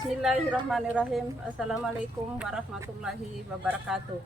Bismillahirrahmanirrahim. Assalamualaikum warahmatullahi wabarakatuh.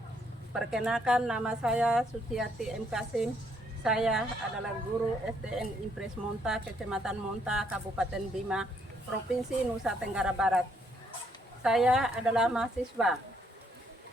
Perkenalkan, nama saya Sutiati M. Kasim. Saya adalah guru SDN Impres Monta, Kecamatan Monta, Kabupaten Bima, Provinsi Nusa Tenggara Barat. Saya adalah mahasiswa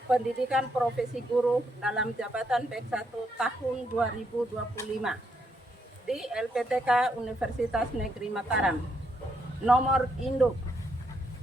pendidikan profesi guru dalam jabatan BEK 1 tahun 2025 di LPTK Universitas Negeri Mataram. Nomor induk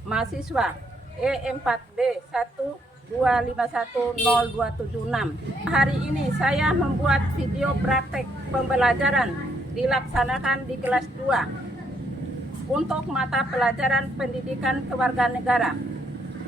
mahasiswa E4B125102776. Hari ini saya membuat video praktek pembelajaran dilaksanakan di kelas 2 untuk mata pelajaran pendidikan kewarganegaraan,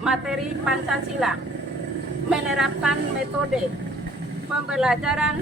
materi Pancasila, menerapkan metode pembelajaran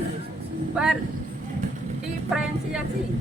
berdiferensiasi.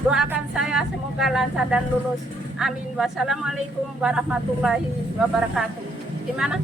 Doakan saya semoga lancar dan lulus. Amin. Wassalamualaikum warahmatullahi wabarakatuh. Gimana?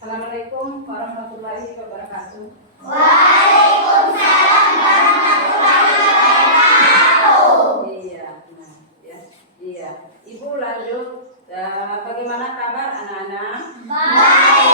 Assalamualaikum warahmatullahi wabarakatuh. Waalaikumsalam warahmatullahi wabarakatuh. Iya, iya. Ibu lanjut. Bagaimana kabar anak-anak? Baik.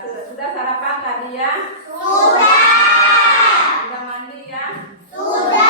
Sudah sarapan tadi ya? Sudah. Sudah mandi ya? Sudah.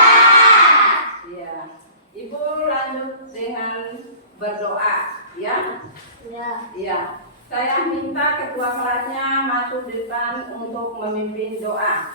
Iya. Ibu lanjut dengan berdoa, ya? Iya. Saya minta ketua kelasnya masuk depan untuk memimpin doa.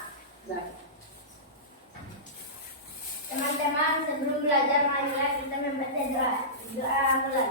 Teman-teman, sebelum belajar marilah kita membaca doa. Doa mulai.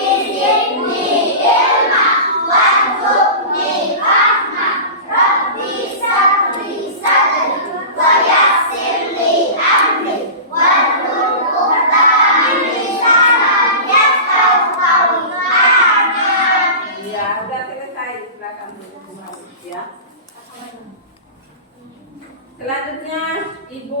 Selanjutnya Ibu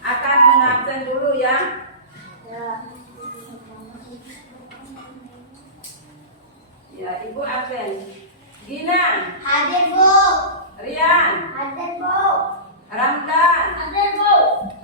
akan mengabsen dulu ya. Ya, Ibu absen. Gina. Hadir, Bu. Rian. Hadir, Bu. Ramdan. Hadir, Bu.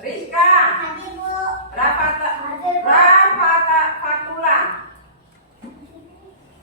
Rizka. Hadir, Bu. Rafata. Hadir, Bu. Rafata Fatula.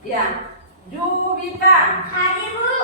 Ya. Juwita. Hadir, Bu.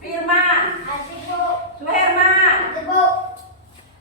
Firman. Hadir, Bu. Suherman. Hadir, Bu.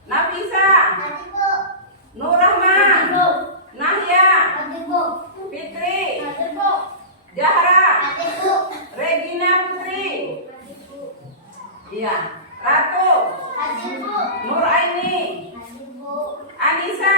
Nafisa. Hadir, Bu. Nur Rahman. Hadir, Bu. Nahya. Hadir, Bu. Fitri. Hadir, Bu. Zahra. Hadir, Bu. Regina Putri. Hadir, Bu. Iya. Ratu. Hadir, Bu. Nur Aini. Hadir, Bu. Anissa.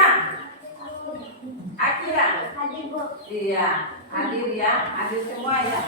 Akira. Hadir, Bu. Iya. Hadir ya. Hadir semua ya.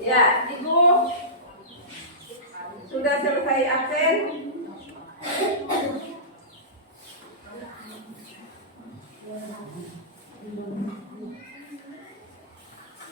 Ya, Ibu sudah selesai absen.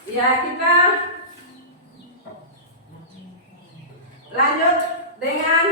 Ya, kita lanjut dengan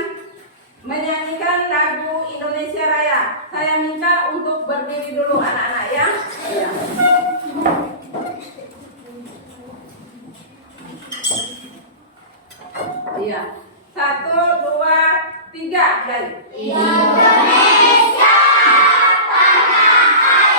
menyanyikan lagu Indonesia Raya. Saya minta untuk berdiri dulu anak-anak ya. Iya. Iya. 1, 2, 3 dari Indonesia, tanah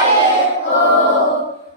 airku,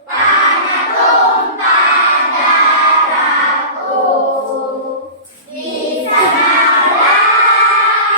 tanah tumpah darahku. Di sanalah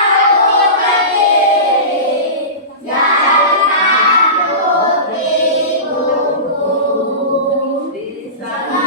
aku berdiri, jadikan putriku. di sana.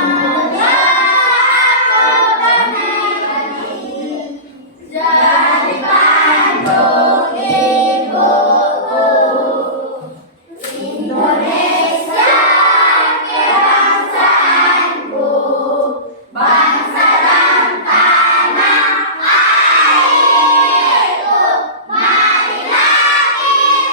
Jadi pandu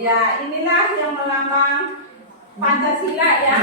Ya, inilah yang melambang Pancasila ya.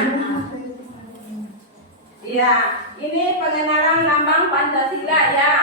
Ya, ini pengenalan lambang Pancasila ya.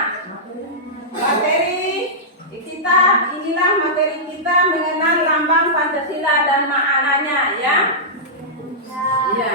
Materi kita, inilah materi kita mengenal lambang Pancasila dan maknanya ya. Iya.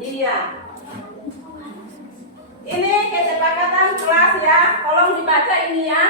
Iya. Ini kesepakatan kelas ya. Tolong dibaca ini ya.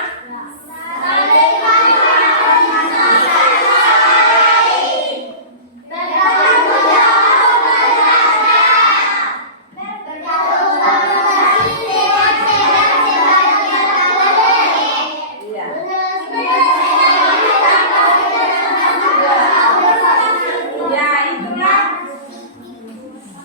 Ya,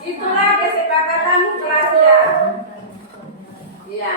itulah kesepakatan kelas ya. Ya,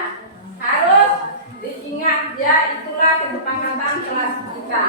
harus diingat ya, itulah kesepakatan kelas kita.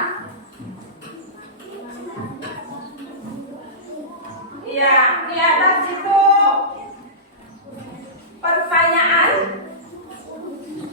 Iya, di atas itu pertanyaan.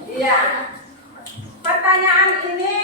Iya, pertanyaan ini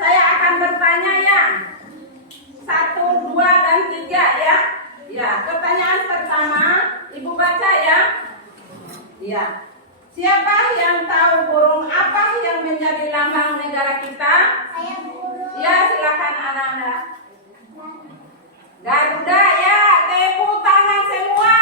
saya akan bertanya ya. 1, 2, dan 3 ya. Ya, pertanyaan pertama, Ibu baca ya. Ya. Siapa yang tahu burung apa yang menjadi lambang negara kita? Saya guru. Ya, silakan anak-anak. Garuda ya, tepuk tangan semua.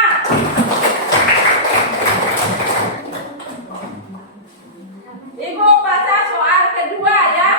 Ibu baca soal kedua ya.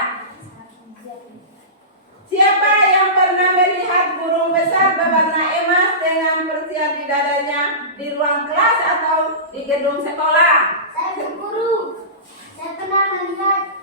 Siapa yang pernah melihat burung besar berwarna emas dengan persia di dadanya di ruang kelas atau di gedung sekolah? Saya guru. Saya pernah melihat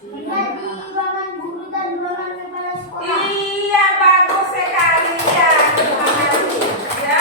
di ruangan guru dan ruangan kepala sekolah. Iya, bagus sekali ya. Terima kasih. Ya.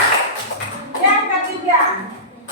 Yang ketiga,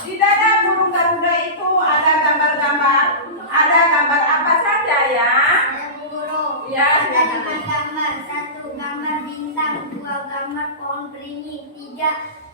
di dada burung Garuda itu ada gambar-gambar. Ada gambar apa saja ya? Saya guru. Ya, Ada 5 gambar. 1 gambar bintang, 2 gambar pohon beringin, 3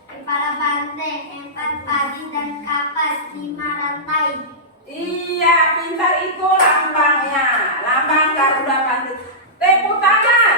kepala banteng, 4 padi dan kapas, 5 rantai. Iya, pintar itu lambangnya. Lambang Garuda Pancasila. Tepuk tangan.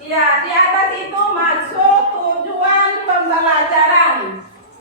Iya, di atas itu maksud tujuan pembelajaran.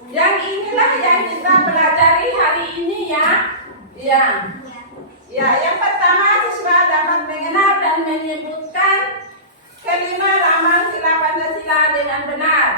Yang inilah yang kita pelajari hari ini ya. Iya. Ya, yang pertama siswa dapat mengenal dan menyebutkan kelima lambang sila Pancasila dengan benar.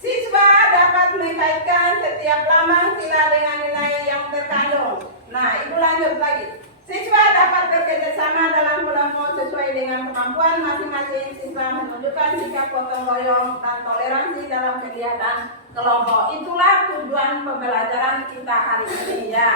Siswa dapat mengkaitkan setiap lambang sila dengan nilai yang terkandung. Nah, Ibu lanjut lagi. Siswa dapat bekerjasama dalam kelompok sesuai dengan kemampuan masing-masing. Siswa menunjukkan sikap gotong royong dan toleransi dalam kegiatan kelompok. Itulah tujuan pembelajaran kita hari ini ya.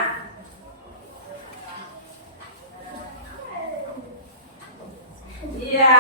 Iya.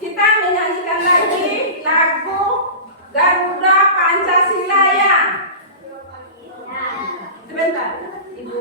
Kita menyanyikan lagi lagu Garuda Pancasila ya. Sebentar, Ibu.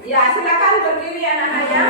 Ya, silakan berdiri anak-anak ya.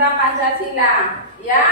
Garuda Pancasila, ya.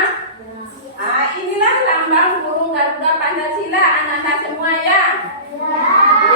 Nah, inilah lambang burung Garuda Pancasila, anak-anak semua ya.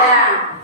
Ya,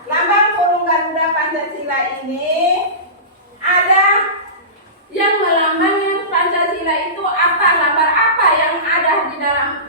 lambang burung Garuda Pancasila ini ada yang melambangkan Pancasila itu apa? Lambar apa yang ada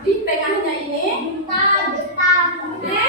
di tengahnya ini? Ya,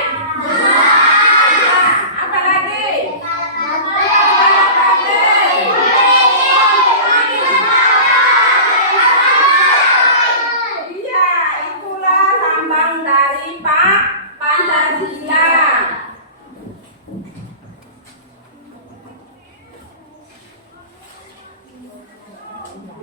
apa lagi? Iya, itulah lambang dari Pancasila.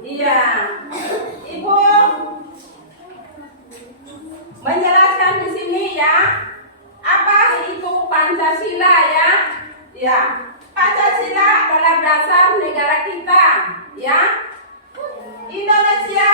Iya, Ibu menjelaskan di sini ya, apa itu Pancasila ya? Ya, Pancasila adalah dasar negara kita, ya. Indonesia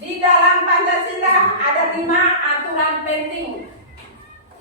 di dalam Pancasila ada 5 aturan penting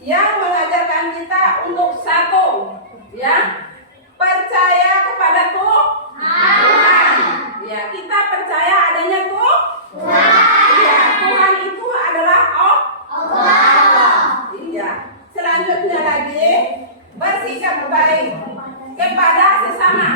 yang mengajarkan kita untuk satu, ya, percaya kepada Tuhan. Ya, kita percaya adanya Tuhan. Ya, Tuhan itu adalah Allah. Iya. Selanjutnya lagi bersikap baik kepada sesama.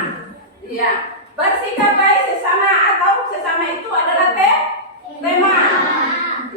Iya. Bersikap baik sesama atau sesama itu adalah teman.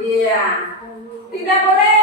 Iya. Tidak boleh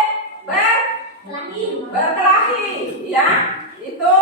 berkelahi. Ya. Itu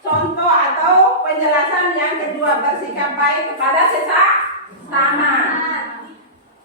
contoh atau penjelasan yang kedua, bersikap baik kepada sesama.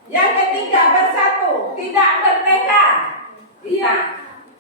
Yang ketiga, bersatu, tidak bertengkar. Iya,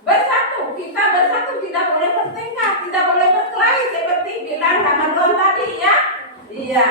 bersatu, kita bersatu, tidak boleh bertengkar, tidak boleh berkelahi seperti bilang Ramadan tadi ya. Iya,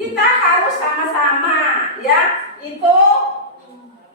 kita harus sama-sama ya. Itu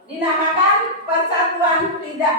dinamakan persatuan, tidak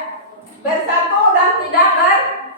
bersatu dan tidak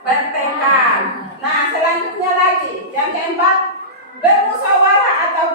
bertengkar. Nah, selanjutnya lagi, yang keempat, bermusyawarah atau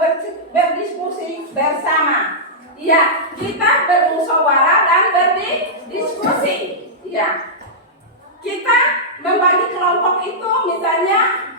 berdiskusi bersama. Iya, kita bermusyawarah dan berdiskusi. Iya, kita membagi kelompok itu, misalnya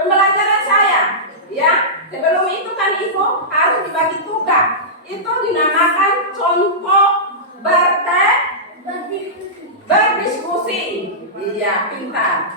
pembelajaran saya. Ya, sebelum itu kan Ibu harus dibagi tugas. Itu dinamakan contoh berdiskusi. Iya, pintar.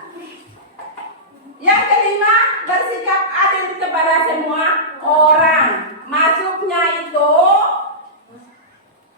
Yang kelima, bersikap adil kepada semua orang. Maksudnya itu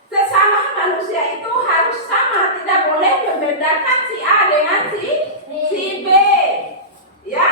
sesama manusia itu harus sama, tidak boleh membedakan si A dengan si B. Ya?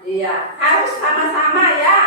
Iya, harus sama-sama ya.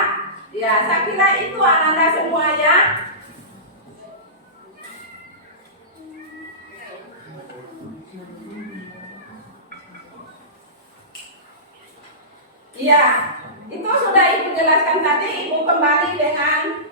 Ya, saya kira itu anak-anak semua ya. Iya, itu sudah Ibu jelaskan tadi. Ibu kembali dengan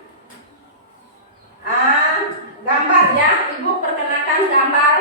gambar ya. Ibu perkenalkan gambar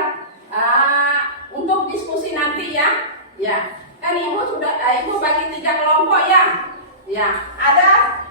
untuk diskusi nanti ya. Ya, kan Ibu bagi 3 kelompok ya. Ya, ada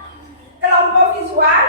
kelompok visual,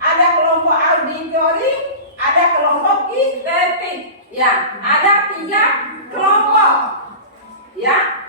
ada kelompok auditori, ada kelompok kinetik. Ya, ada 3 kelompok. Ya.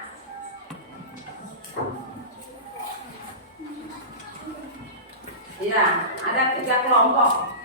Ya, ada 3 kelompok.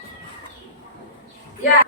Ya.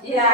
Ya.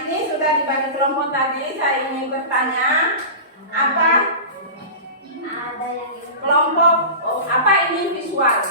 Ini sudah dibagi kelompok tadi. Saya ingin bertanya, apa kelompok? Apa ini visual?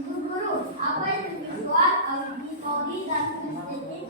Guru, apa itu visual, auditori, dan kinetik?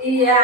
Iya.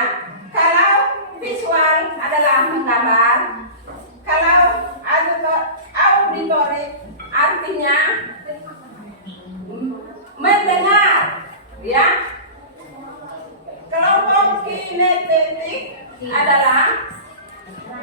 Kalau visual adalah menggambar, kalau auditori artinya mendengar, ya. Kelompok kinetik adalah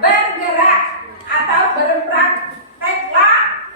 bergerak atau berpraktek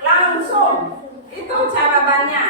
langsung. Itu jawabannya.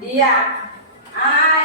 Iya.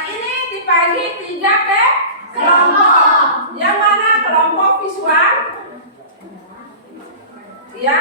Ini dibagi 3 kelompok. Yang mana kelompok visual? Iya.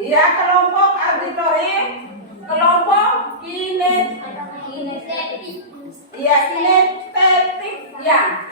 Iya, kelompok auditori, kelompok kinetik. Iya, kinetik. Ya.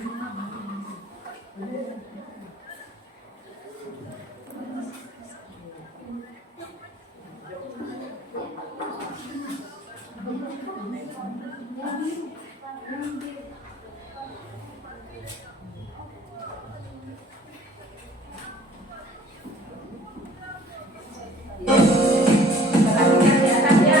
Perhatikan di atas ya.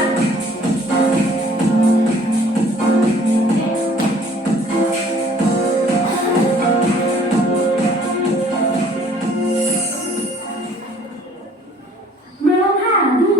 Malam hari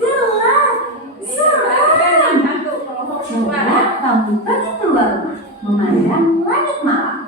gelap Perhatikan seram. yang satu kelompok suara. Coba kamu pergi keluar rumah memandang langit malam.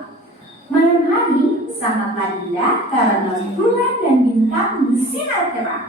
Malam hari sangatlah indah karena bulan dan bintang bersinar terang.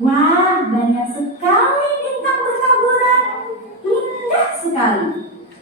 Wah, banyak sekali bintang bertaburan. Indah sekali.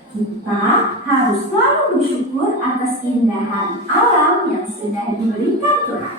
Kita harus selalu bersyukur atas keindahan alam yang sudah diberikan Tuhan.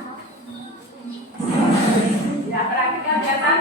Ya, perhatikan di atas.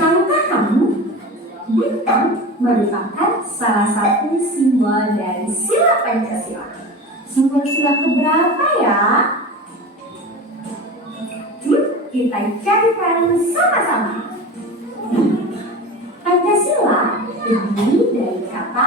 Tahukah kamu, bintang merupakan salah satu simbol dari sila Pancasila. Simbol sila keberapa ya? Yuk kita cari tahu sama-sama. Pancasila terdiri dari kata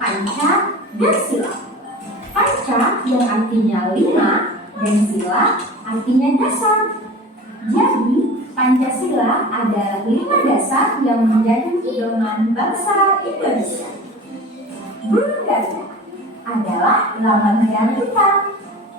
panca dan sila. Panca yang artinya 5 dan sila artinya dasar. Jadi Pancasila adalah 5 dasar yang menjadi pedoman bangsa Indonesia. Burung Garuda adalah lambang negara kita.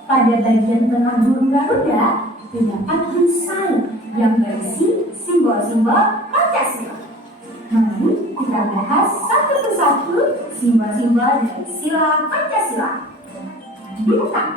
Pada bagian tengah burung Garuda terdapat perisai yang berisi simbol-simbol Pancasila. Mari kita bahas satu persatu simbol-simbol dari sila Pancasila. Bintang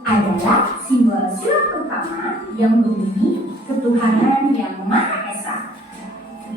adalah simbol sila pertama yang berbunyi ketuhanan yang Maha Esa.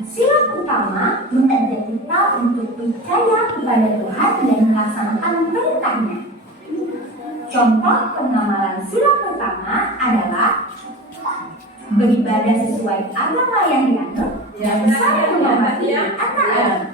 Sila pertama mengajak kita untuk percaya kepada Tuhan dan melaksanakan perintahnya. Contoh pengamalan sila pertama adalah beribadah sesuai agama yang dianut dan saling menghormati antar agama.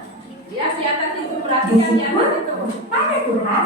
Ya, di atas itu. Perhatikan di atas itu. Pada Tuhan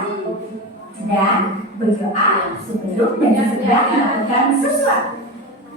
dan berdoa sebelum dan sesudah melakukan sesuatu.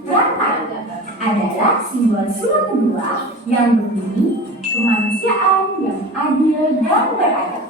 Rantai adalah simbol sila kedua yang berbunyi kemanusiaan yang adil dan beradab.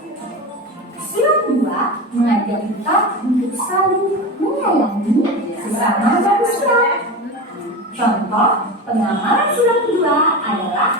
Sila kedua mengajak kita untuk saling menyayangi sesama manusia. Contoh pengamalan sila kedua adalah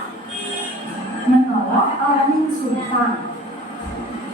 menolong orang yang kesulitan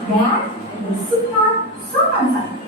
dan bersikap sopan santun.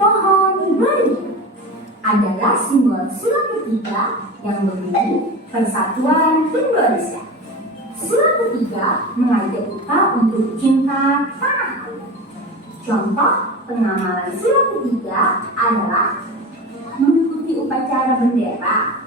Pohon beringin adalah simbol sila ketiga yang berbunyi Persatuan Indonesia. Sila ketiga mengajak kita untuk cinta tanah air. Contoh pengamalan sila ketiga adalah mengikuti upacara bendera,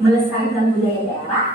melestarikan budaya daerah,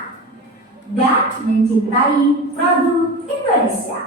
dan mencintai produk Indonesia.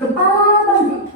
Kepala Bendera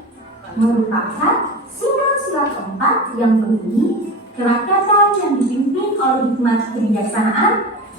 merupakan simbol sila keempat yang berbunyi kerakyatan yang dipimpin oleh hikmat kebijaksanaan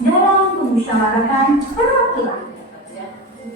dalam memusyawarahkan perwakilan.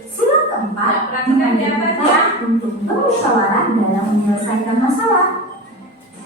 Sila keempat mengajak kita untuk bermusyawarah dalam menyelesaikan masalah.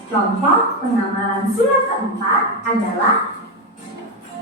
Contoh pengamalan sila keempat adalah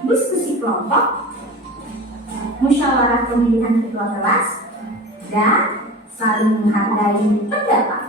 diskusi kelompok, musyawarah pemilihan ketua kelas, dan saling menghargai pendapat.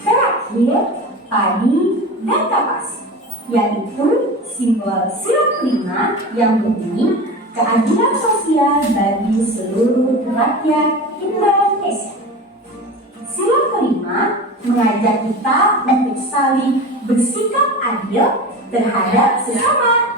Terakhir, padi dan kapas, yaitu simbol sila kelima yang berbunyi keadilan sosial bagi seluruh rakyat Indonesia. Sila kelima mengajak kita untuk saling bersikap adil terhadap sesama.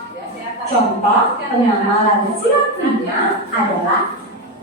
Contoh pengamalan sila kelima adalah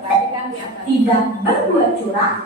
Perhatikan di atas. tidak berbuat curang,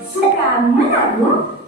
suka menabung,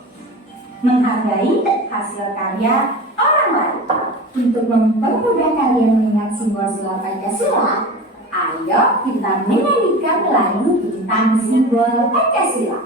menghargai hasil karya orang lain. Untuk mempermudah kalian mengingat simbol sila Pancasila, ayo kita menyanyikan lagu tentang simbol Pancasila.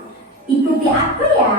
Ikuti aku ya.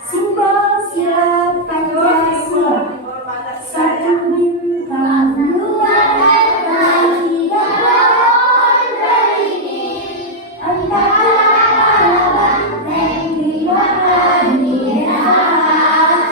Simbol sila Pancasila. Satu bintang, dua bintang, tiga pohon beringin, empat bintang, tiga bintang,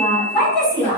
Siswa Pancasila.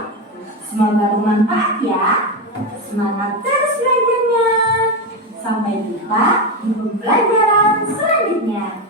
Semoga bermanfaat ya. Semangat terus belajarnya. Sampai jumpa di pembelajaran selanjutnya.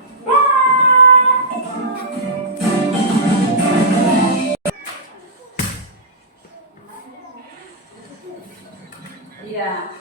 Iya.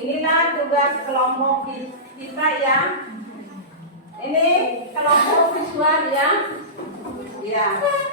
Inilah tugas kelompok kita ya. Ini kelompok visual ya. Ya.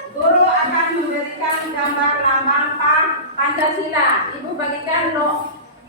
Guru akan memberikan gambar lambang Pancasila. Ibu bagikan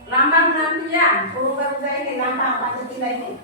lambang nanti ya. Guru baru saya ini lambang Pancasila ini.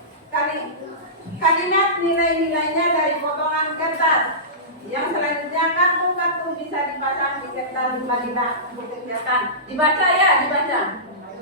Kalimat nilai-nilainya dari potongan kertas. Yang selanjutnya kartu-kartu bisa dipasang di kertas bagi untuk kegiatan. Dibaca ya, dibaca.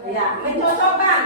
Ya, mencocokkan.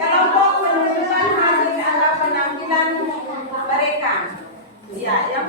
Kelompok menunjukkan hasil atau penampilan mereka. Ya, yang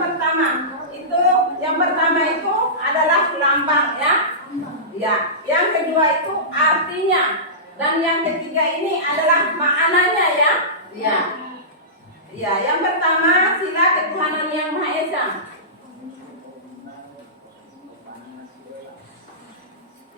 pertama itu adalah lambang ya. Ya, yang kedua itu artinya dan yang ketiga ini adalah maknanya ya. Ya. Ya, yang pertama sila ketuhanan yang Maha Esa.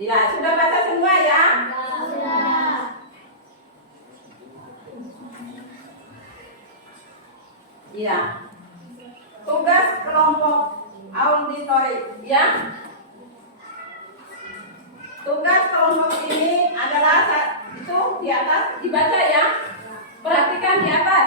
Ya, sudah baca semua ya? Sudah. Ya. Tugas kelompok auditori ya. Tugas kelompok ini adalah itu di atas dibaca ya. Perhatikan di atas.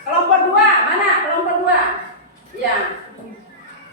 Kelompok 2, mana kelompok 2? Ya.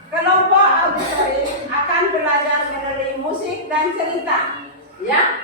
Kelompok auditori akan belajar melalui musik dan cerita, ya.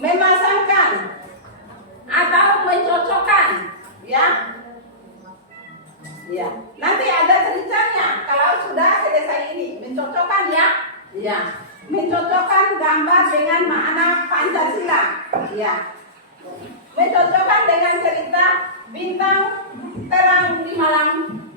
Memasangkan atau mencocokkan, ya. Ya. Nanti ada ceritanya kalau sudah selesai ini, mencocokkan ya. Ya. Mencocokkan gambar dengan makna Pancasila, ya. Mencocokkan dengan cerita bintang terang di malam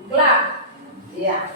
gelap. Ya.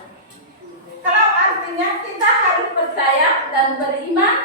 Kalau artinya kita harus percaya dan beriman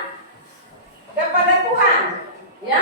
kepada Tuhan. Ya.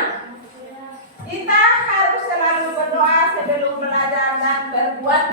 Kita harus selalu berdoa sebelum belajar dan berbuat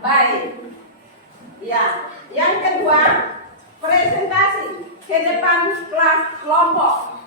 baik. Ya. Yang kedua, presentasi ke depan kelas kelompok.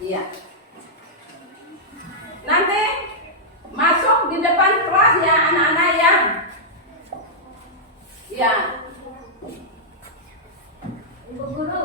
Ya. Nanti masuk di depan kelas ya anak-anak ya. Ya. Ibu guru,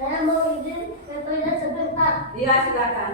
saya mau izin ke toilet sebentar. Iya, silakan.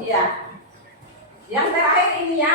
Iya. Yang terakhir ini ya.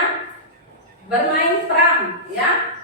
Bermain peran ya.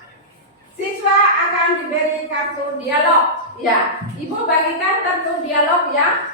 Siswa akan diberi kartu dialog ya. Ibu bagikan kartu dialog ya.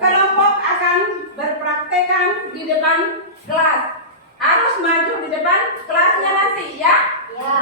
Kelompok akan berpraktekan di depan kelas. Harus maju di depan kelasnya nanti ya. Ya.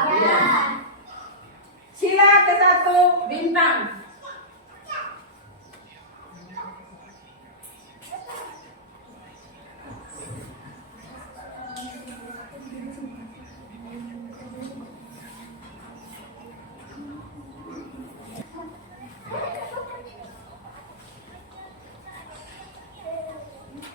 Sila ke-1 bintang.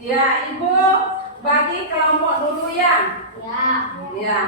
Ya, Ibu bagi kelompok dulu ya. Ya.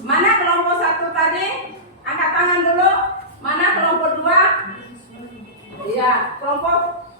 Mana kelompok 1 tadi? Angkat tangan dulu. Mana kelompok 2? Ya, kelompok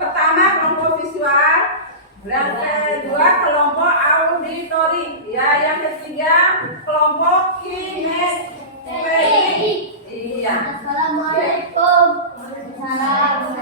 pertama kelompok visual. Yang kedua kelompok auditori. Ya, yang ketiga kelompok kinestetik. Iya. Assalamualaikum. Waalaikumsalam.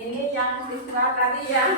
Ini yang visual tadi ya.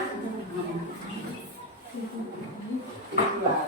Visual.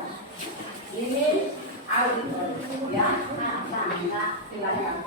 Ini auditori ya. Silakan.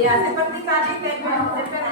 Ya, seperti tadi tema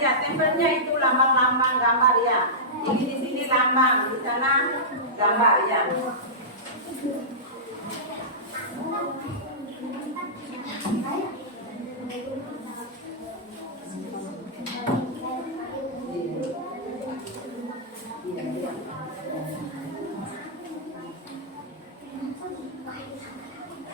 ya tempelnya itu lambang-lambang gambar ya. Ini di sini lambang, di sana gambar ya.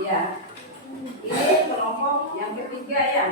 Iya. Ini kelompok yang ketiga ya.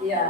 Iya.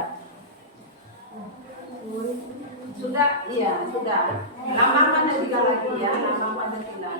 Sudah, iya, sudah. Lambang Pancasila lagi ya, lambang Pancasila.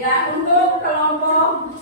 Ya, untuk kelompok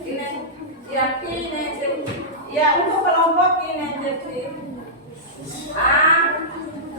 kinetik. Ya, untuk kelompok kinetik.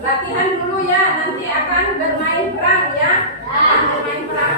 Latihan dulu ya, nanti akan bermain perang ya. Akan bermain perang.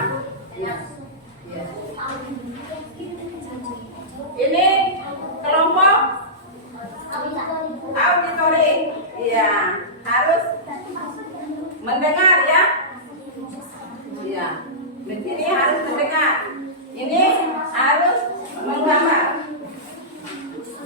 Ya. Ya. Ini kelompok auditory. Iya, harus mendengar ya. Iya. Di sini harus mendengar. Ini harus menggambar.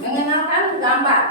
Mengenalkan gambar.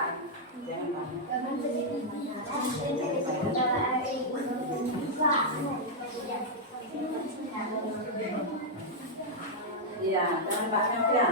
Iya, jangan banyak ya.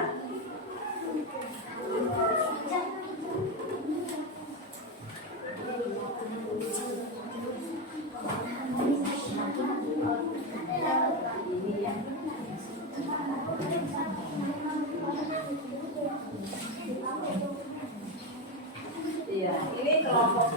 Iya, ini kelompok.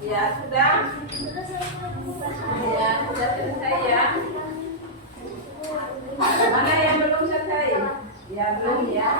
Ya sudah. Ya sudah selesai ya. Mana yang belum selesai? Ya belum ya.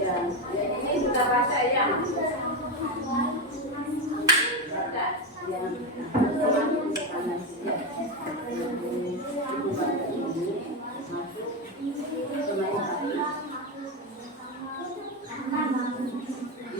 Ya, ini sudah baca ya. Baca. Ya.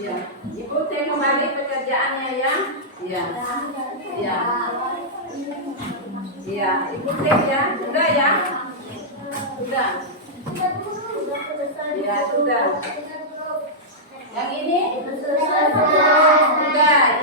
Ya, ikuti kembali pekerjaannya ya. Ya, ya, ya, ikuti ya. Sudah ya, sudah. Ya sudah. Yang ini sudah.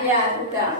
Ya. sudah.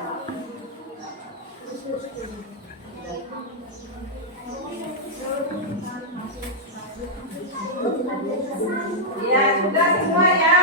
Ya, sudah semua ya.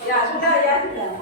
Ya, sudah ya, sudah.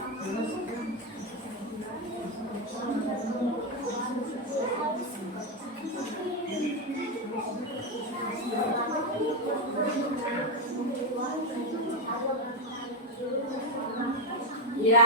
Ya,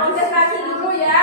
konsentrasi dulu ya.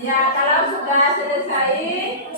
Ya, kalau sudah selesai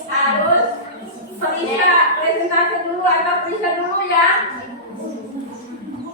harus periksa presentasi dulu atau periksa dulu ya.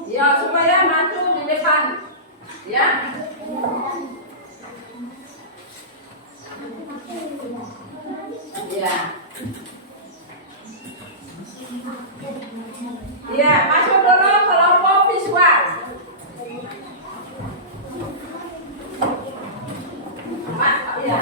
Ya, supaya maju di depan. Ya. Ya. Ya, masuk dulu kelompok visual. Ya.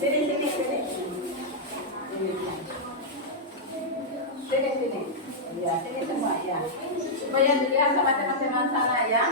Sini ya, sini. Sini. Sini. Ya, sini semua ya. Supaya dilihat sama teman-teman sana ya.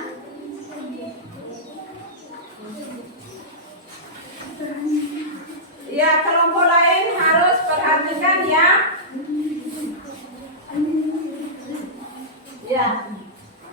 Ya, kelompok lain harus perhatikan ya.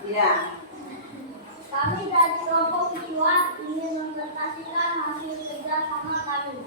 Ya. Kami dari kelompok visual ingin mempresentasikan hasil kerja sama kami.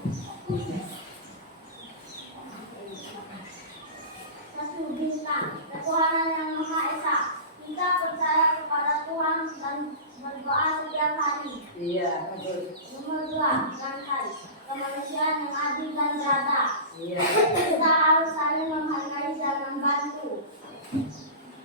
Satu bintang, ketuhanan yang Maha Esa. Kita percaya kepada Tuhan dan berdoa setiap hari. Iya, bagus. Nomor 2, rantai kemanusiaan yang adil dan beradab. Iya. Kita harus saling menghargai dan membantu.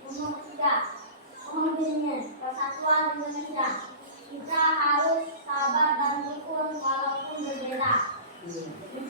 Nomor 3, pemimpinnya persatuan Indonesia. Kita harus sabar dan rukun walaupun berbeda. 4,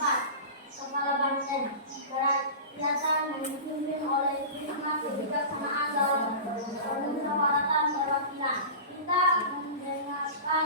kepala banteng kegiatan yang dipimpin oleh hikmat kebijaksanaan dalam kemusyawaratan perwakilan. Kita mendengarkan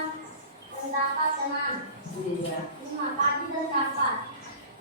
pendapat tenang. 5, adil dan dapat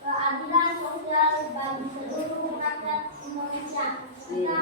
keadilan sosial bagi seluruh rakyat Indonesia. Kita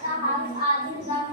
harus adil dan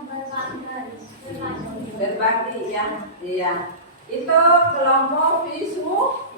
Berbagi ya. Iya. Itu kelompok visual.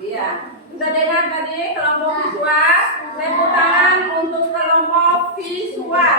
Iya. Kita dengar tadi kelompok visual. Tepuk tangan untuk kelompok visual.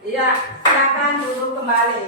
Iya, silakan duduk kembali.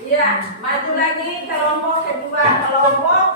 Iya, maju lagi kelompok kedua, kelompok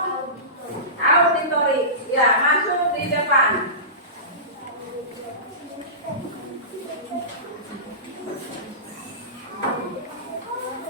auditori. Ya, masuk di depan.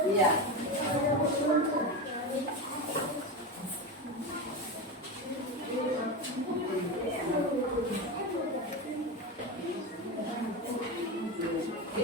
Iya.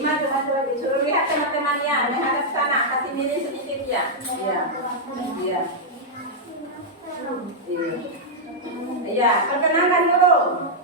Maju lagi, suruh lihat teman-temannya, menghadap sana, kasih miring sedikit ya. Iya. Iya, perkenalkan dulu,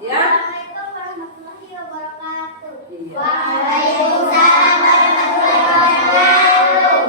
ya. Assalamualaikum warahmatullahi wabarakatuh. Iya. Waalaikumsalam warahmatullahi wabarakatuh.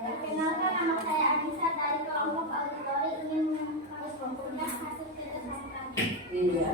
Perkenalkan, nama saya Anissa dari kelompok auditori ingin mempermudah hasil kerja sama kami. Iya.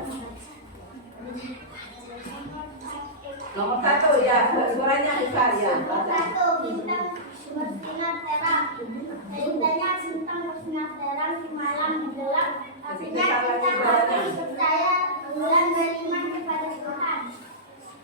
Nomor 1 ya, suaranya besar ya. Nomor 1, bintang bersinar terang. Ceritanya bintang bersinar terang di malam gelap. Artinya kita harus percaya bulan beriman kepada Tuhan.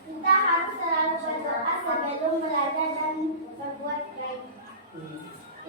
Kita harus selalu berdoa sebelum belajar dan berbuat baik.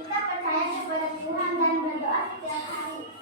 Kita percaya kepada Tuhan dan berdoa setiap hari.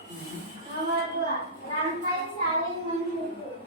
Nomor 2, rantai saling mendukung.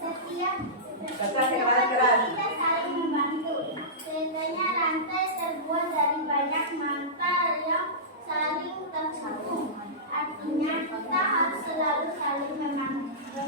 Setiap kita saling membantu. Ceritanya rantai terbuat dari banyak mantel yang saling tersambung. Artinya kita harus selalu saling membantu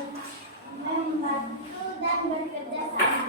dan bekerja sama.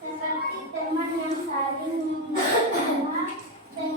Seperti teman yang saling mengenal dan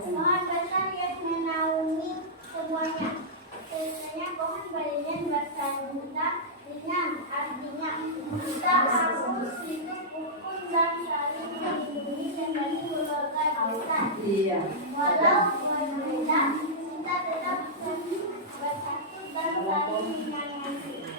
Pohon besar yang menaungi semuanya. Biasanya pohon beringin berkata ringan, artinya kita harus hidup rukun dan saling melindungi demi keluarga kita. Iya. Walau berbeda, kita tetap bersatu dan saling menyayangi.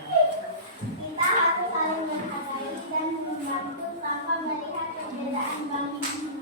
Kita harus saling menghargai dan membantu tanpa melihat perbedaan bangsa.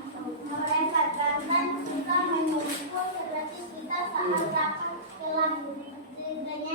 Mereka bahkan kita menyuruh seperti kita saat rapat kelas. Setidaknya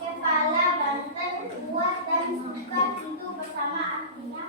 kepala banten kuat dan suka hidup bersama, artinya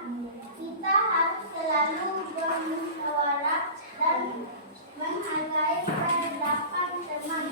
kita harus selalu bermusyawarah dan menghargai pendapat teman.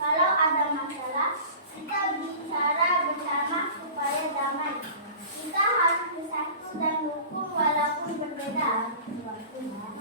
Kalau ada masalah, kita bicara bersama supaya damai. Kita harus bersatu dan rukun walaupun berbeda.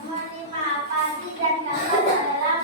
Nomor 5, padi dan kapas adalah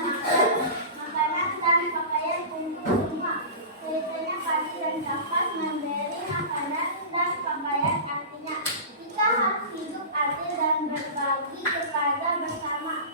makanan dan pakaian untuk semua. Biasanya padi dan kapas memberi makanan dan pakaian, artinya kita harus hidup adil dan berbagi kepada sesama.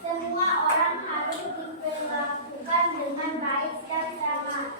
Semua orang harus diperlakukan dengan baik dan sama.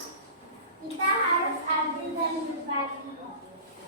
Kita harus adil dan berbagi.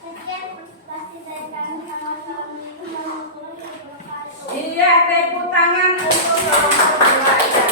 Sekian presentasi dari kami. Assalamualaikum warahmatullahi wabarakatuh. Iya, tepuk tangan untuk kelompok belajar.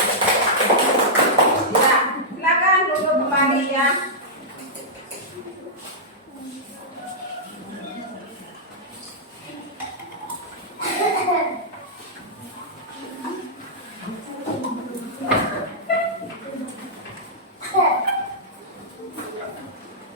Ya, silakan duduk kembali ya.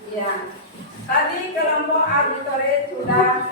Ya, tadi kelompok auditory sudah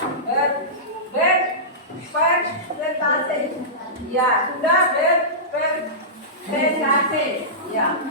berpresentasi. Ya, sudah berpresentasi. Ya,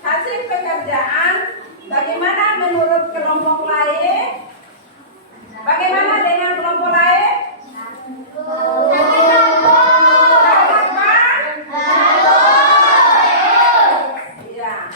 hasil pekerjaan bagaimana menurut kelompok lain? Bagaimana dengan kelompok lain? Ya.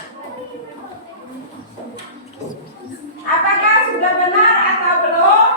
Apakah sudah benar atau belum?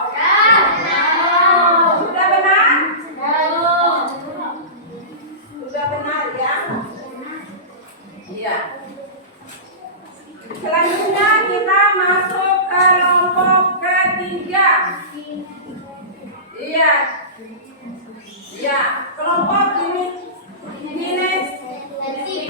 Sudah benar? Sudah benar ya? Iya. Selanjutnya kita masuk ke kelompok ketiga. Iya. Ya, kelompok ini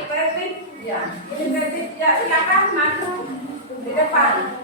perspektif. Ya, perspektif. Ya, silakan masuk di depan.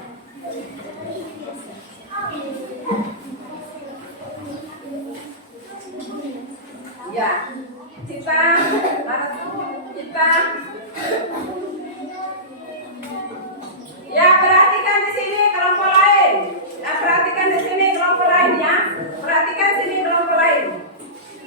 Ya, kita ya, perhatikan di sini kelompok lain. Ya, perhatikan di sini kelompok lain ya. Perhatikan sini kelompok lain.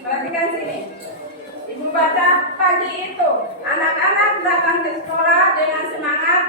Perhatikan sini. Ibu baca, pagi itu anak-anak datang ke sekolah dengan semangat.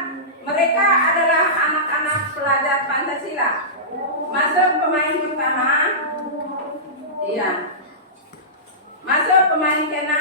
Mereka adalah anak-anak pelajar Pancasila. Masuk pemain pertama. Iya. Masuk pemain ke-6.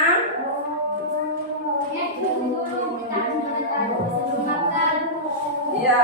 Iya.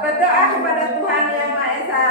Berdoa kepada Tuhan Yang Maha Esa.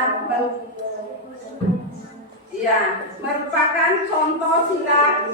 Iya, merupakan contoh sila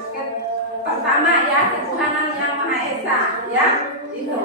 pertama ya, ketuhanan Yang Maha Esa ya. Itu.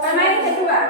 Pemain kedua.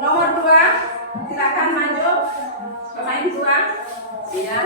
Nomor 2, silakan maju. Pemain 2. Iya.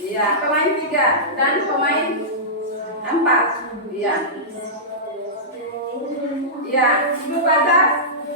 Iya, pemain 3 dan pemain 4. Iya. Iya, Ibu baca.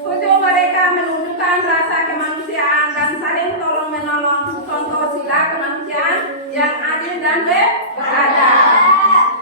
Tujuh, mereka menunjukkan rasa kemanusiaan dan saling tolong menolong, contoh sila kemanusiaan yang adil dan beradab.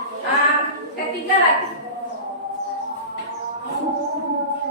Ketiga lagi.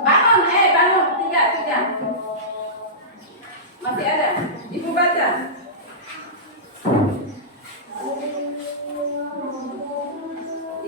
Bangun, bangun. Tiga. Masih ada. Ibu baca.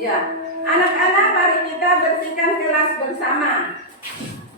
Ya, anak-anak, mari kita bersihkan kelas bersama.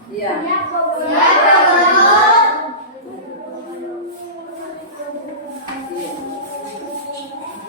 Iya.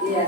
Iya.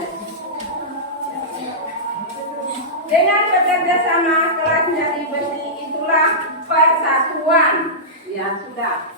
Dengan bekerja sama kelas menjadi bersih itulah persatuan. Ya, sudah.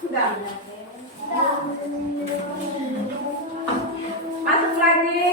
Masuk lagi.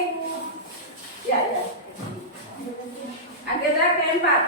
Ya. Agenda keempat.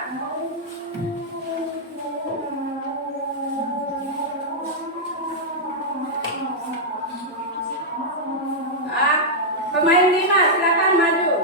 Pemain 5 silakan maju.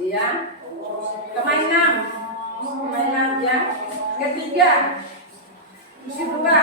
Ya. Pemain 6 ya. Ketiga. Kedua.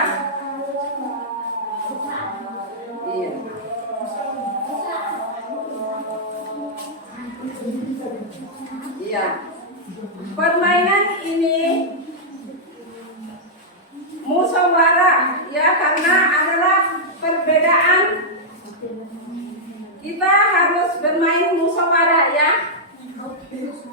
Iya. Iya. Permainan ini musyawarah ya, karena adalah perbedaan. Kita harus bermain musyawarah ya.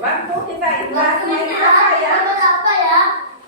Waktu kita ikhlas main apa ya? Apa ya?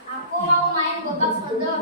Aku mau main gobak sodor.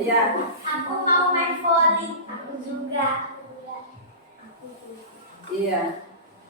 Iya. Aku mau main voli. Aku juga. Iya.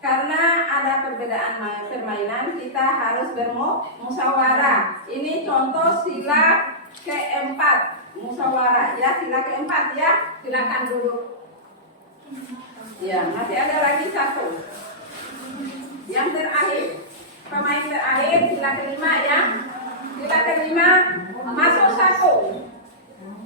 Karena ada perbedaan permainan, kita harus bermusyawarah. Ini contoh sila keempat, musyawarah ya, sila keempat ya. Silakan duduk. Ya, masih ada lagi satu. Yang terakhir, pemain terakhir, sila kelima ya. Sila kelima, masuk satu.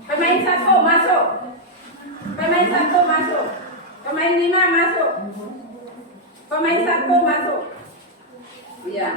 Pemain satu masuk. Pemain satu masuk. Pemain 5 masuk. Pemain 1 masuk. Iya.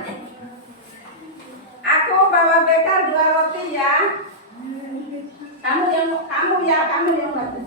Aku bawa bekal 2 roti ya. Kamu yang baca.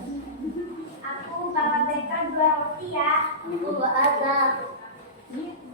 Aku bawa bekal 2 roti ya. Aku ada.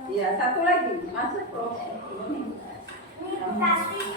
Iya, satu lagi masuk bro. Ini kasih.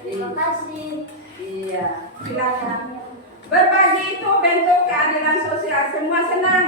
Terima kasih. Iya, silakan. Berbagi itu bentuk keadilan sosial. Semua senang,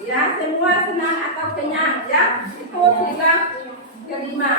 ya, semua senang atau kenyang, ya. Itu sila kelima.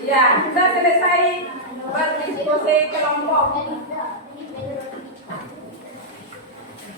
Ya, sudah selesai berdiskusi kelompok.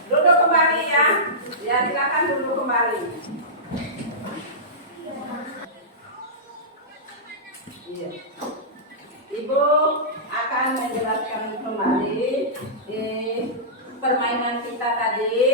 Duduk kembali ya. Ya, silakan duduk kembali. Iya. Ibu akan menjelaskan kembali permainan kita tadi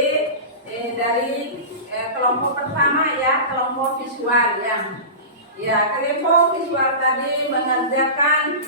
dari kelompok pertama ya, kelompok visual ya. Ya, kelompok visual tadi mengerjakan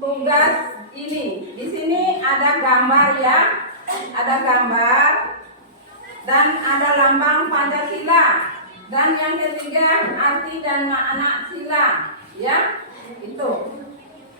tugas ini. Di sini ada gambar ya, ada gambar dan ada lambang Pancasila. Dan yang ketiga arti dan makna sila ya, itu.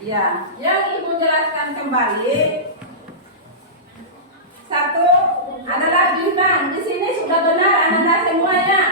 Ya, yang Ibu jelaskan kembali. Satu adalah bintang. Di sini sudah benar anak-anak semuanya.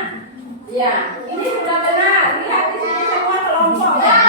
Ya, ini sudah benar. Lihat di sini semua kelompok ya.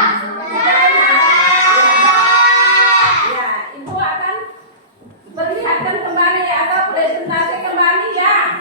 Ya, Ibu akan perlihatkan kembali atau presentasi kembali ya.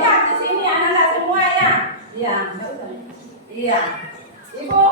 Lihat di sini anak-anak semua ya. Ya. Iya. Ibu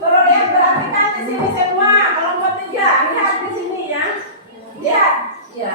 suruh lihat, perhatikan di sini semua kelompok 3. Lihat di sini ya. Lihat. Ya.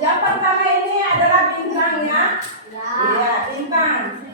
Yang pertama ini adalah bintang ya. Iya, bintang.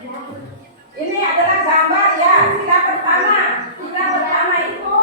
Ini adalah gambar ya. Sila pertama. Sila pertama itu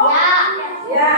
ya.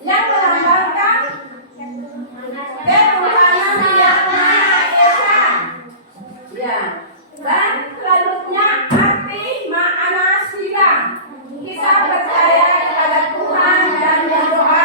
Yang melambangkan ketuhanan yang Maha Esa. Ya. Dan selanjutnya arti makna sila. Kita percaya kepada Tuhan dan berdoa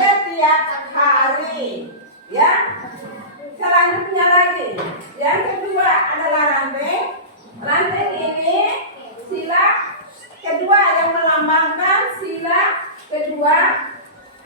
setiap hari. Ya. Selanjutnya lagi, yang kedua adalah ranting. Ranting ini sila kedua yang melambangkan sila kedua,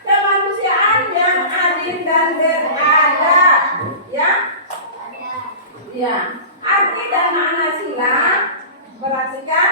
kemanusiaan yang adil dan beradab. Ya. Ya, arti dan makna sila, perhatikan.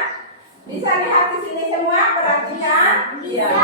Bisa lihat di sini semua, perhatikan. Ya.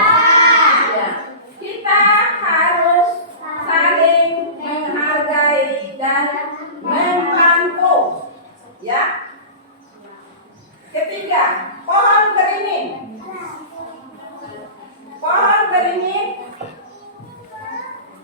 Ya. Kita harus saling menghargai dan membantu. Ya. Ketiga, pohon beringin. beringin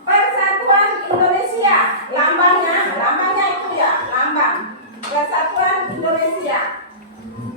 Persatuan Indonesia. Lambangnya itu ya, lambang Persatuan Indonesia.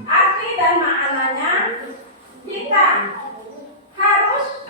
Arti dan maknanya, kita harus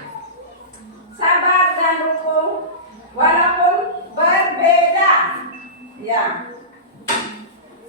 sabar dan rukun walaupun berbeda. Ya.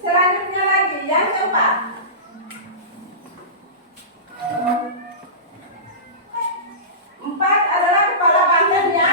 Selanjutnya lagi yang keempat. Empat adalah kepala banteng ya.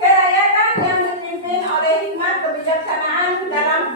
Kerakyatan yang dipimpin oleh hikmat kebijaksanaan dalam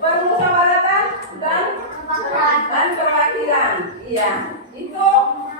permusyawaratan dan perwakilan. Iya, itu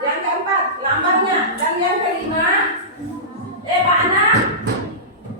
yang keempat lambangnya. Dan yang kelima, makna,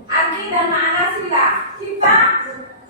arti dan makna sila. Kita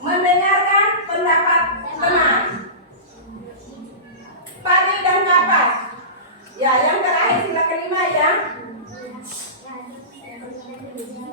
mendengarkan pendapat teman. Padi dan kapas. Ya, yang terakhir sila kelima ya.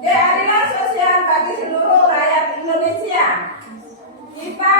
Keadilan sosial bagi seluruh rakyat Indonesia. Kita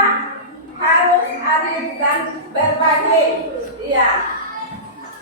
harus adil dan berbagi. Iya.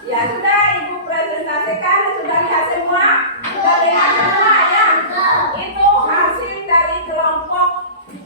Ya sudah Ibu presentasikan, sudah lihat semua? Sudah lihat semua ya? Itu hasil dari kelompok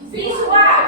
visual.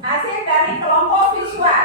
Hasil dari kelompok visual.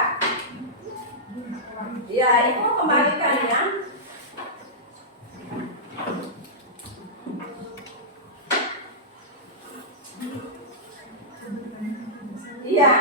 Ya, itu kembalikan ya. Iya.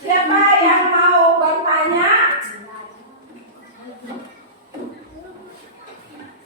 Siapa yang mau bertanya?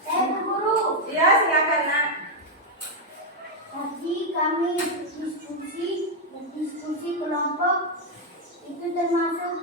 Saya Bu Guru. Ya, silakan nak. Tadi kami diskusi kelompok itu termasuk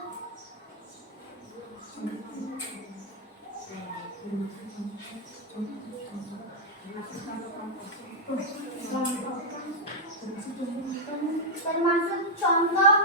contoh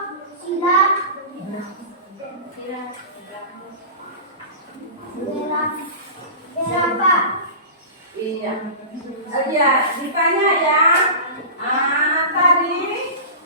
sila berapa? Iya. Ya, ditanya ya. Tadi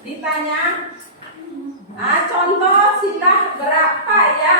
ditanya. Contoh sila berapa ya?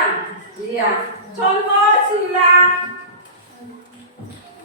Iya. Contoh sila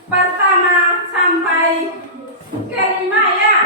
pertama sampai kelima ya.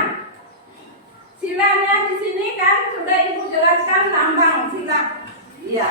Silanya di sini kan sudah Ibu jelaskan lambang sila. Iya.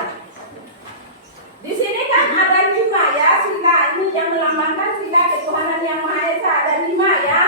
Di sini kan ada 5 ya sila ini yang melambangkan sila ketuhanan yang Maha Esa, ada 5 ya.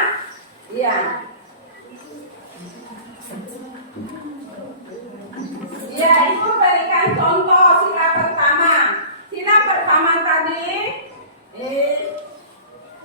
Iya. Ya, Ibu berikan contoh sila pertama. Sila pertama tadi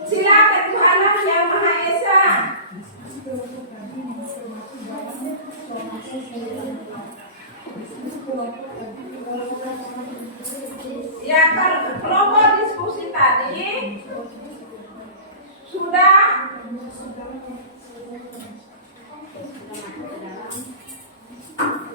sila ketuhanan yang Maha Esa. Ya, kelompok diskusi tadi sudah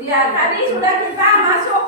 ya tadi sudah kita masuk.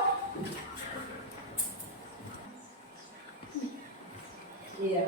Iya.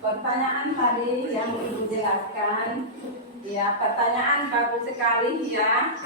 Pertanyaan tadi yang Ibu jelaskan, ya pertanyaan bagus sekali ya.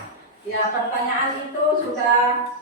Ya pertanyaan itu sudah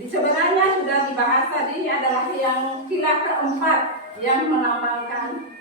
sebenarnya sudah dibahas tadi adalah yang sila keempat yang melambangkan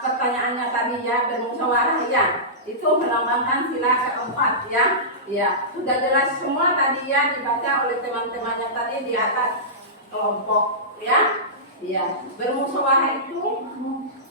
pertanyaannya tadi ya bermusyawarah ya. Itu melambangkan sila keempat ya. Ya, sudah jelas semua tadi ya dibaca oleh teman-temannya tadi di atas kelompok ya. Ya, bermusyawarah itu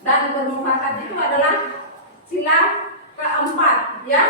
dan bermufakat itu adalah sila keempat ya.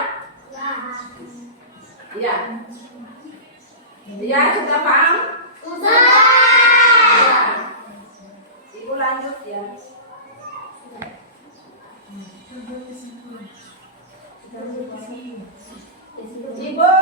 Ya. Ya, sudah paham? Sudah. Ya. Ibu lanjut ya. Ibu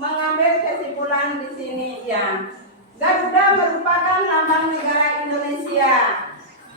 mengambil kesimpulan di sini ya. Garuda merupakan lambang negara Indonesia.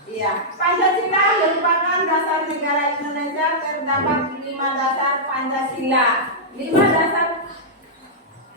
Iya, Pancasila merupakan dasar negara Indonesia. Terdapat 5 dasar Pancasila. 5 dasar.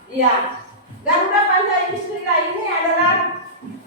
Iya, Garuda Pancasila ini adalah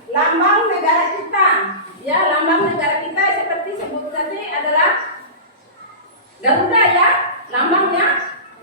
lambang negara kita. Ya, lambang negara kita seperti sebut tadi adalah Garuda ya, lambangnya.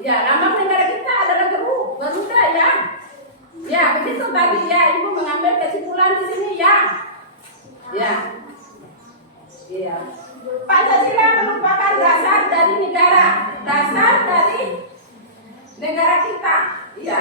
Ya, lambang negara kita adalah Garuda ya. tadi ya, ibu mengambil kesimpulan di sini ya. Ya. Iya. Pancasila merupakan dasar dari negara kita. Iya.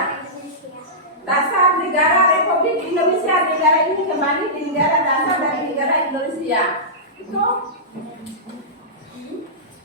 Dasar negara Republik Indonesia. Negara ini kembali di negara dasar dari negara Indonesia. Itu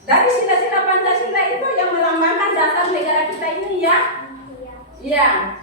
dari sila-sila Pancasila itu yang melambangkan dasar negara kita ini ya. Iya.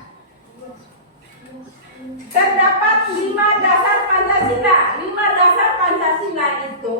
Terdapat 5 dasar Pancasila. 5 dasar Pancasila itu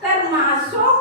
termasuk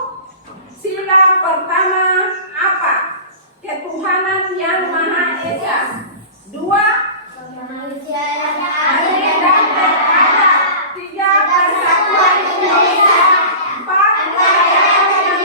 sila pertama apa? Ketuhanan yang Maha Esa. 2, adil dan beradab. 3, persatuan Indonesia. 4, kedaulatan yang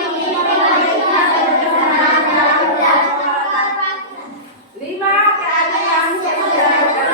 Lima, keadilan sosial dan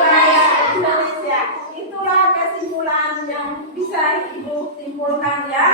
rakyat Indonesia. Itulah kesimpulan yang bisa ibu simpulkan ya.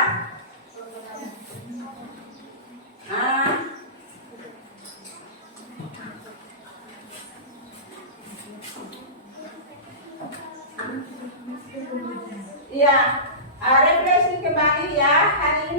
Iya, refleksi kembali ya hari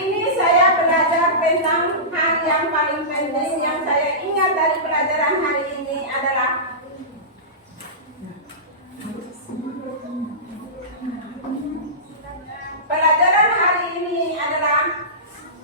ini saya belajar tentang hal yang paling penting yang saya ingat dari pelajaran hari ini adalah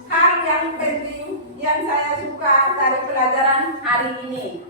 hal yang penting yang saya suka dari pelajaran hari ini.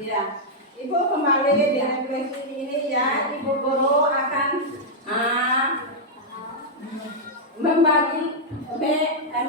Ya, ibu kembali di refleksi ini ya, ibu guru akan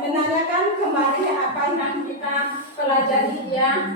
menanyakan kembali apa yang kita pelajari ya.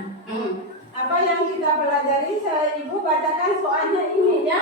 Apa yang kita pelajari, ibu bacakan soalnya ini ya.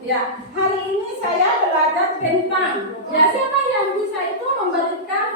Ya, hari ini saya belajar tentang ya, siapa yang bisa itu memberikan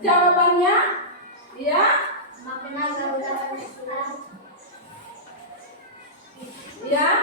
jawabannya? Ya. Makna Garuda Pancasila. Ya,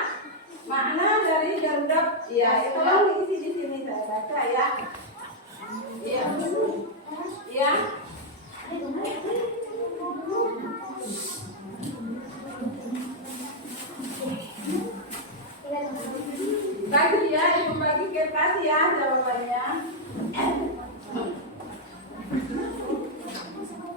makna dari Garuda. Ya, tolong diisi di sini saya baca ya. Ya. Ya. Bagi ya, ibu bagi kertas ya jawabannya.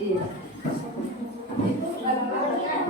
Iya. Itu bagian.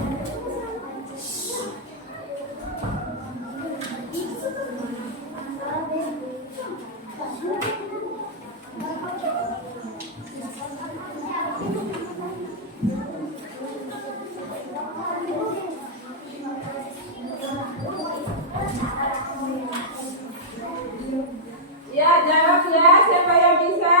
Ya, jawab ya, siapa yang bisa?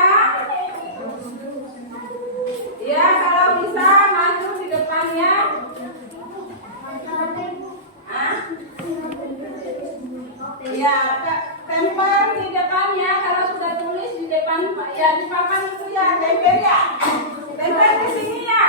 Ya, kalau bisa maju di depannya. Ya, tempel di depannya. Kalau sudah tulis di depan, ya di papan itu ya, tempel ya. Tempel di sini ya.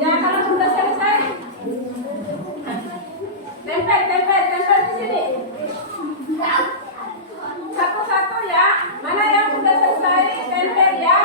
Ya, kalau sudah selesai. Tempel di sini. Satu-satu ya. Mana yang sudah selesai, tempel ya.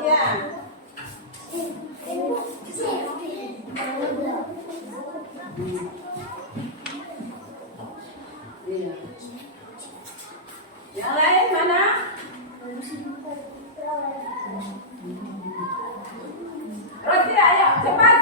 Ya. Iya. Yang lain mana? Roti, ayo cepat.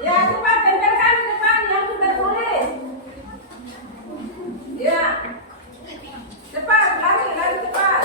Ya, cepat tempelkan di depan yang sudah tulis. Ya. Cepat, lari cepat.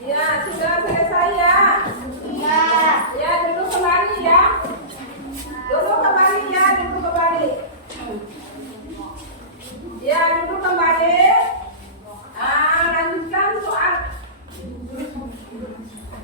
Ya, sudah selesai ya. Iya. Ya, duduk kembali ya. Duduk kembali ya, duduk kembali. Ya, duduk kembali. Lanjutkan soal.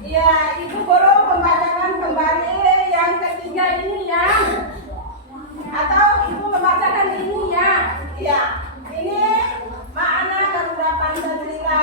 Ya, Ibu Guru membacakan kembali yang ketiga ini ya. Atau Ibu membacakan ini ya. Ya, ini makna Garuda Pancasila.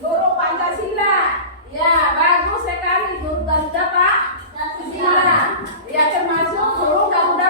Guru Pancasila. Ya, bagus sekali guru Garuda Pancasila. Ya, termasuk guru Garuda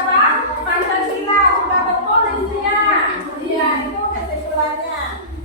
Pancasila. Sudah betul ini ya. Ya, itu kesimpulannya.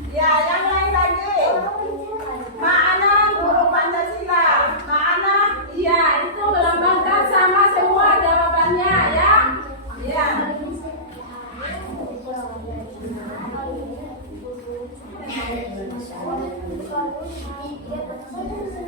Ya, yang lain lagi. Makna guru Pancasila. Makna, iya itu melambangkan sama semua jawabannya ya. Ya.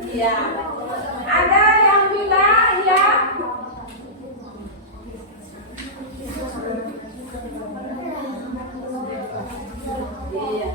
Iya. Ada yang bilang ya. Iya.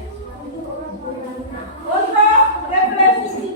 Untuk refleksi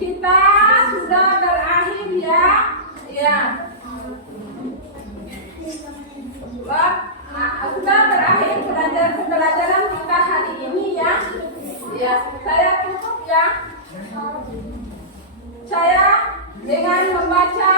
kita sudah berakhir ya. Ya. Sudah berakhir pembelajaran kita hari ini ya. Ya, saya tutup ya. Saya dengan membaca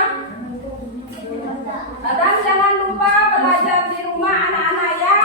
dan jangan lupa belajar di rumah anak-anak ya.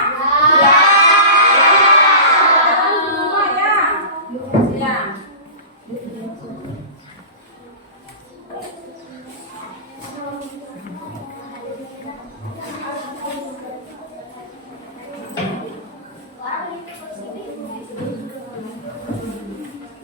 Ya. Belajar di rumah ya. Ya.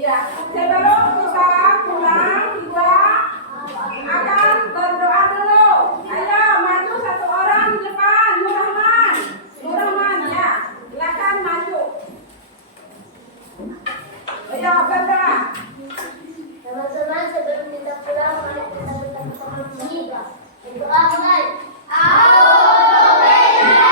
Ya, sebelum kita pulang kita akan